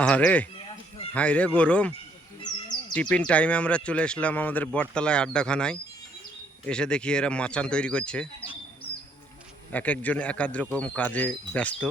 আহারে হাই রে গরম। টিফিন টাইমে আমরা চলে আসলাম আমাদের বটতলায় আড্ডাখানায়। এসে দেখি এরা মাচান তৈরি করছে, এক একজন এক এক রকম কাজে ব্যস্ত।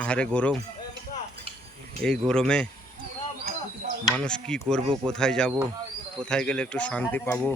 আহারে গরম, এই গরমে মানুষ কি করব, কোথায় যাব, কোথায় গেলে একটু শান্তি পাবো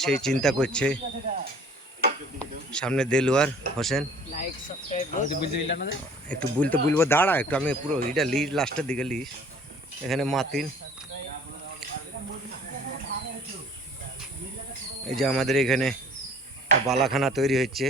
সেই চিন্তা করছে। সামনে দেলোয়ার হোসেন, একটু বলবো দাঁড়া একটু, আমি পুরো এটা লিস লাস্টের দিকে লিস। এখানে মাতিন, এই যে আমাদের এখানে বালাখানা তৈরি হচ্ছে,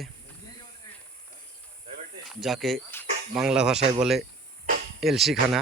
যাকে বাংলা ভাষায় বলে এলসিখানা।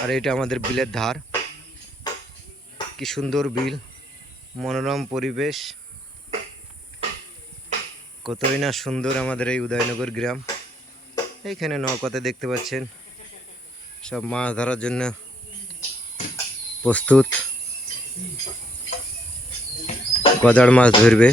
আর এটা আমাদের বিলের ধার, কি সুন্দর বিল, মনোরম পরিবেশ, কতই না সুন্দর আমাদের এই উদয়নগর গ্রাম। এইখানে নৌকাতে দেখতে পাচ্ছেন সব মাছ ধরার জন্য প্রস্তুত। গজার মাছ ধরবে,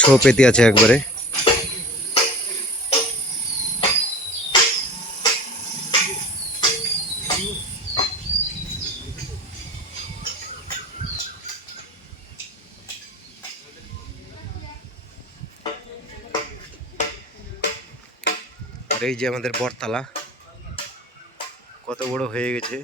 ছো পেতি আছে একবারে। আর এই যে আমাদের বটতলা কত বড় হয়ে গেছে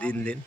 দিন দিন।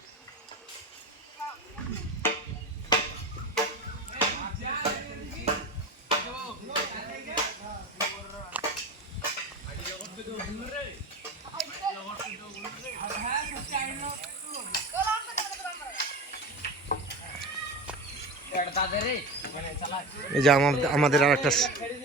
এই যে আমাদের আর একটা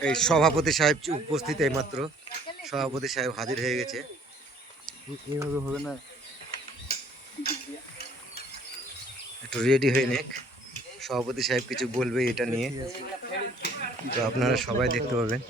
এই সভাপতি সাহেব উপস্থিত, এইমাত্র সভাপতি সাহেব হাজির হয়ে গেছে। এইভাবে হবে না, একটু রেডি হয়ে নেক, সভাপতি সাহেব কিছু বলবে এটা নিয়ে, তো আপনারা সবাই দেখতে পাবেন।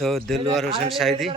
তো দেলোয়ার হোসেন সাইদি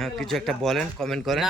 হ্যাঁ কিছু একটা বলেন, কমেন্ট করেন।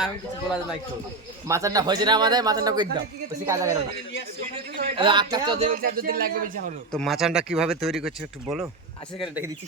মাছটা হয়েছে না আমাদের, মাছটা কই দাও বেশি কাজ লাগে না। আকাশ তো দুদিন লাগবে বেশি হলো। তো মাচানটা কিভাবে তৈরি করছে একটু বলো। আচ্ছা করে দেখে দিচ্ছি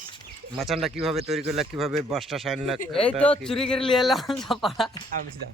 মাচানটা কিভাবে তৈরি করলে, কিভাবে বাসটা সাইন না। এই তো চুরি করে নিয়ে এলাম সব পাড়া। আমি বলছি দাও,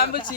আমি বলছি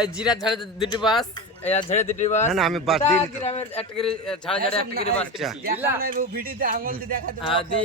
এই জিরা ঝাড়ে দুটি বাস, এই ঝাড়ে দুটি বাস। না না আমি বাস দিই, গ্রামের একটা করে ঝাড়ে ঝাড়ে একটা করে বাস কেটেছি। ভিডিওতে আঙুল দিয়ে দেখাতে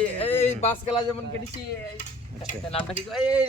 এই বাস গলা যেমন কেটেছি। নামটা কি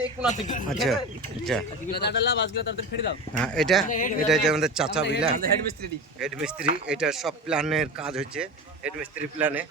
এই কোনা থেকে। আচ্ছা আচ্ছা দাঁড়ালা বাসগুলো তাড়াতাড়ি ফেলে দাও। হ্যাঁ এটা যে আমাদের চাচা বিলা হেড মিস্ত্রি। হেড মিস্ত্রি, এটা সব প্ল্যানের কাজ হচ্ছে হেড মিস্ত্রি প্ল্যানে।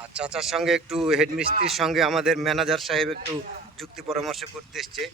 আর চাচার সঙ্গে একটু হেড মিস্ত্রির সঙ্গে আমাদের ম্যানেজার সাহেব একটু যুক্তি পরামর্শ করতে এসছে।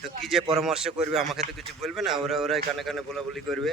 তো কী যে পরামর্শ করবে আমাকে তো কিছু বলবে না, ওরাই কানে কানে বলাবলি করবে।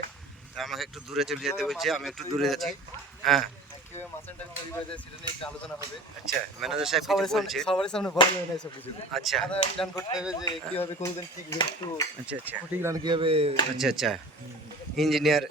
তো আমাকে একটু দূরে চলে যেতে বলছে, আমি একটু দূরে যাচ্ছি। হ্যাঁ আচ্ছা ম্যানেজার সাহেব কিছু বলছে, সবার সামনে বলা যাবে না সব কিছু। আচ্ছা প্ল্যান করতে হবে যে কিভাবে করবেন, ঠিক একটু আচ্ছা আচ্ছা সঠিক প্ল্যান কিভাবে। আচ্ছা আচ্ছা ইঞ্জিনিয়ার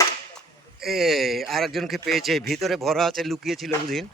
আরেকজনকে পেয়েছে, ভিতরে ভরা আছে, লুকিয়ে ছিল বুঝিন,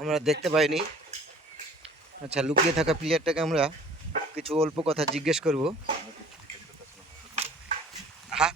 আমরা দেখতে পাইনি। আচ্ছা লুকিয়ে থাকা প্লেয়ারটাকে আমরা কিছু অল্প কথা জিজ্ঞেস করব। হ্যাঁ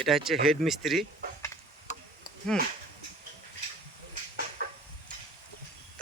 এটা হচ্ছে হেড মিস্ত্রি।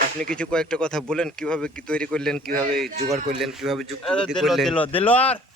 আপনি কিছু কয়েকটা কথা বলেন, কিভাবে কি তৈরি করলেন, কিভাবে জোগাড় করলেন, কিভাবে যুক্তি করলেন।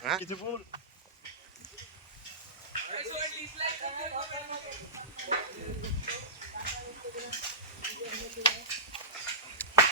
হ্যাঁ?